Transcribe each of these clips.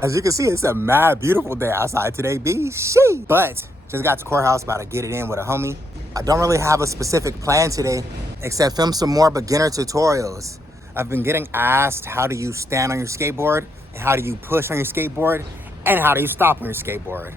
As you can see, it's a mad beautiful day outside today, B. She. But just got to courthouse, about to get it in with a homie. I don't really have a specific plan today, except film some more beginner tutorials. I've been getting asked, how do you stand on your skateboard, and how do you push on your skateboard, and how do you stop on your skateboard.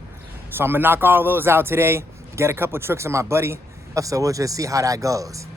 So I'm gonna knock all those out today, get a couple tricks on my buddy, so we'll just see how that goes.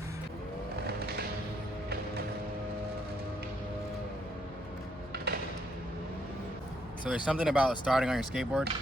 So there's something about starting on your skateboard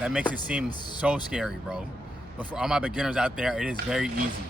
that makes it seem so scary, bro. But for all my beginners out there, it is very easy.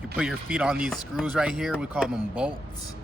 You put your feet on these screws right here, we call them bolts,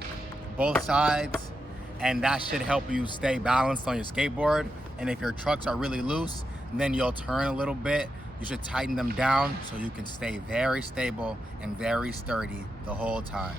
both sides, and that should help you stay balanced on your skateboard. And if your trucks are really loose, then you'll turn a little bit. You should tighten them down so you can stay very stable and very sturdy the whole time.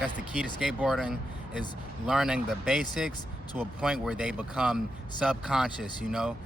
That's the key to skateboarding, is learning the basics to a point where they become subconscious, you know,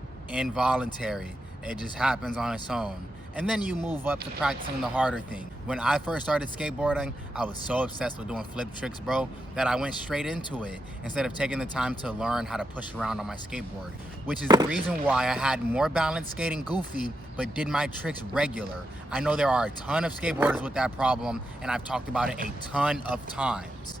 involuntary. It just happens on its own. And then you move up to practicing the harder thing. When I first started skateboarding, I was so obsessed with doing flip tricks, bro, that I went straight into it instead of taking the time to learn how to push around on my skateboard, which is the reason why I had more balance skating goofy, but did my tricks regular. I know there are a ton of skateboarders with that problem, and I've talked about it a ton of times.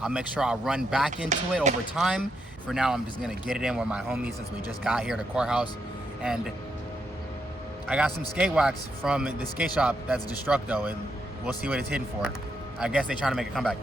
I'll make sure I'll run back into it over time. For now, I'm just gonna get it in with my homies since we just got here to courthouse. And I got some skate wax from the skate shop that's Destructo, and we'll see what it's hitting for. I guess they're trying to make a comeback.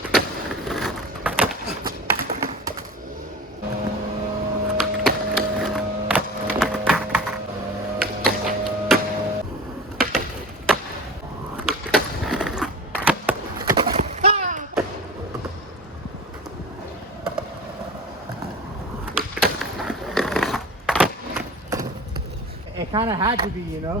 It kind of had to be, you know?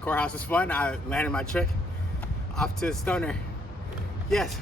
Courthouse was fun. I landed my trick off to Stoner. Yes.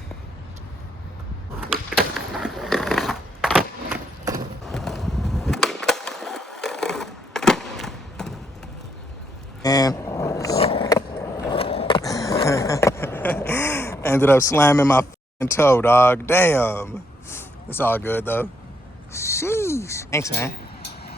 And ended up slamming my toe, dog. Damn. It's all good though. Sheesh. Thanks, man.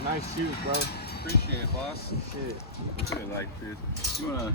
Nice shoes, bro. Appreciate it, boss. Shit. I really like this. You wanna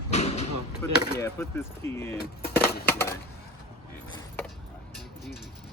put this key in this way.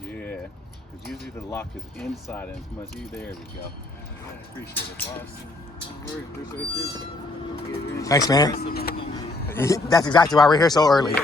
Yeah. Because usually the lock is inside and it's much easier. There we go. Appreciate it, boss. Appreciate you. Thanks, man. That's exactly why we're here so early.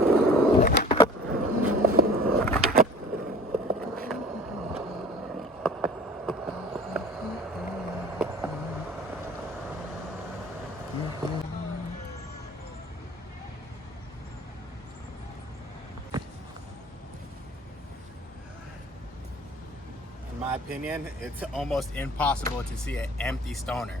In my opinion, it's almost impossible to see an empty Stoner.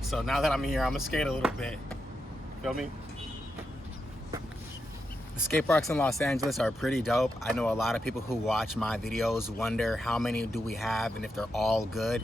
So now that I'm here, I'm gonna skate a little bit. Feel me? The skate parks in Los Angeles are pretty dope. I know a lot of people who watch my videos wonder how many do we have and if they're all good.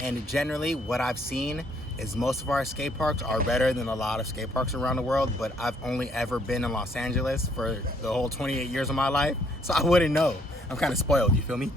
And generally what I've seen is most of our skate parks are better than a lot of skate parks around the world, but I've only ever been in Los Angeles for the whole 28 years of my life, so I wouldn't know. I'm kind of spoiled, you feel me?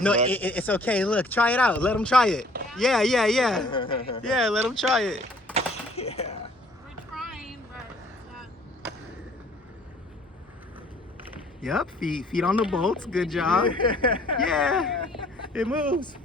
No, it's okay. Look, try it out. Let them try it. Yeah. Yeah, let them try it. Yeah. We're trying, but Yep, feet on the bolts. Good job. Yeah, it moves.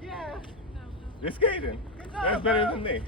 Yeah. You're skating. Good job, That's better bro. than me.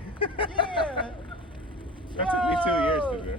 Yeah. That took me 2 years to do.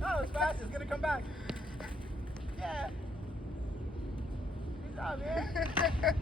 No, it's fast. It's gonna come back. Yeah. Good job, man.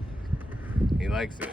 He likes it.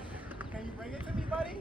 Can you bring it to me, buddy?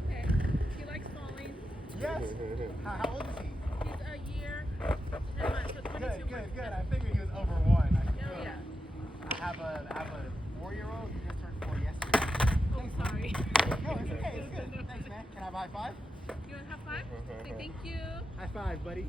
okay. He likes falling. Yes. How old is he? He's a year, 10 months, so 22 months. Good. I figured he was over one. Oh, yeah. I have a 4-year-old who just turned 4 yesterday. Oh, sorry. No, it's okay. It's good. Thanks, man. Can I have a high five? You want high five? Say thank you. High five, buddy.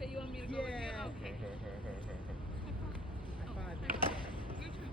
Okay, you want me to go with you? Okay. High five. High five. Your turn.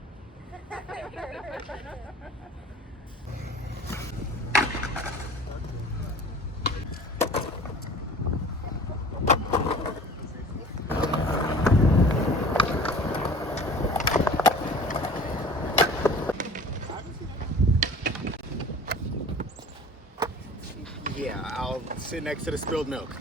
Yeah, I'll sit next to the spilled milk.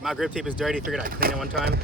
My grip tape is dirty, figured I'd clean it one time.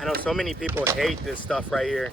I know so many people hate this stuff right here.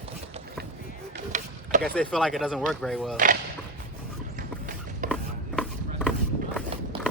I guess they feel like it doesn't work very well.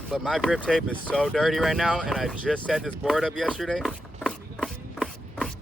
But my grip tape is so dirty right now, and I just set this board up yesterday. So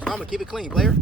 I'm gonna keep it clean, player.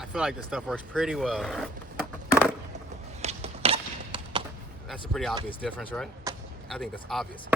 I feel like this stuff works pretty well. That's a pretty obvious difference, right? I think that's obvious.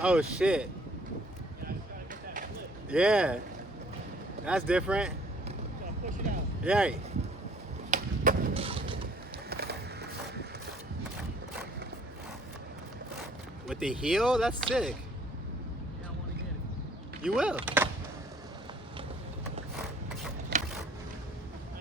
Oh shit. Yeah. That's different. Push it out. Yeah. With the heel, that's sick. Yeah, I want to get it. You will.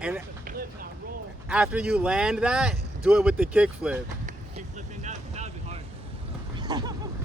And after you land that, do it with the kick flip. Keep flipping, that would be hard.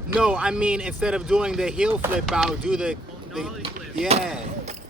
No, I mean instead of doing the heel flip out, do the Nollie flip. yeah.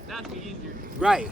That'd be easier. Right.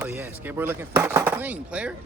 Oh yeah, skateboard looking fresh and clean, player.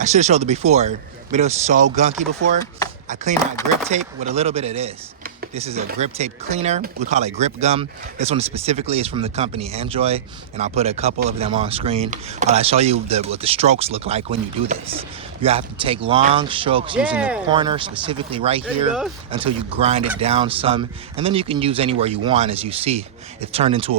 I should have showed the before, but it was so gunky before. I cleaned my grip tape with a little bit of this. This is a grip tape cleaner. We call it grip gum. This one specifically is from the company Enjoy, and I'll put a couple of them on screen. I'll show you what the strokes look like when you do this. You have to take long strokes using the corner, specifically right here, until you grind it down some, and then you can use anywhere you want. As you see, it's turned into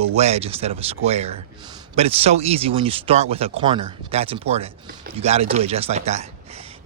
a wedge instead of a square. But it's so easy when you start with a corner. That's important. You got to do it just like that.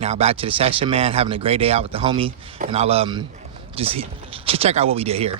Now back to the session, man. Having a great day out with the homie, and I'll just check out what we did here.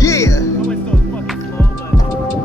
Yeah. I went so fucking slow, but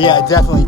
yeah, definitely.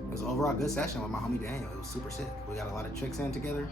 It was overall good session with my homie Daniel. It was super sick. We got a lot of tricks in together,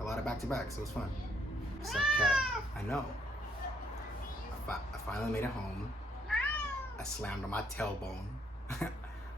a lot of back-to-backs. So it was fun. Sup, cat? I know. I finally made it home. I slammed on my tailbone.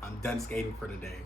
I'm done skating for the day.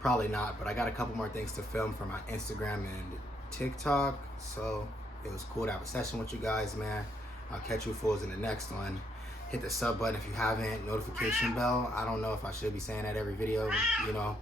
Probably not, but I got a couple more things to film for my Instagram and TikTok. So it was cool to have a session with you guys, man. I'll catch you fools in the next one. Hit the sub button if you haven't, notification bell. I don't know if I should be saying that every video, you know.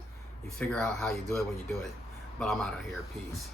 You figure out how you do it when you do it. But I'm out of here, peace.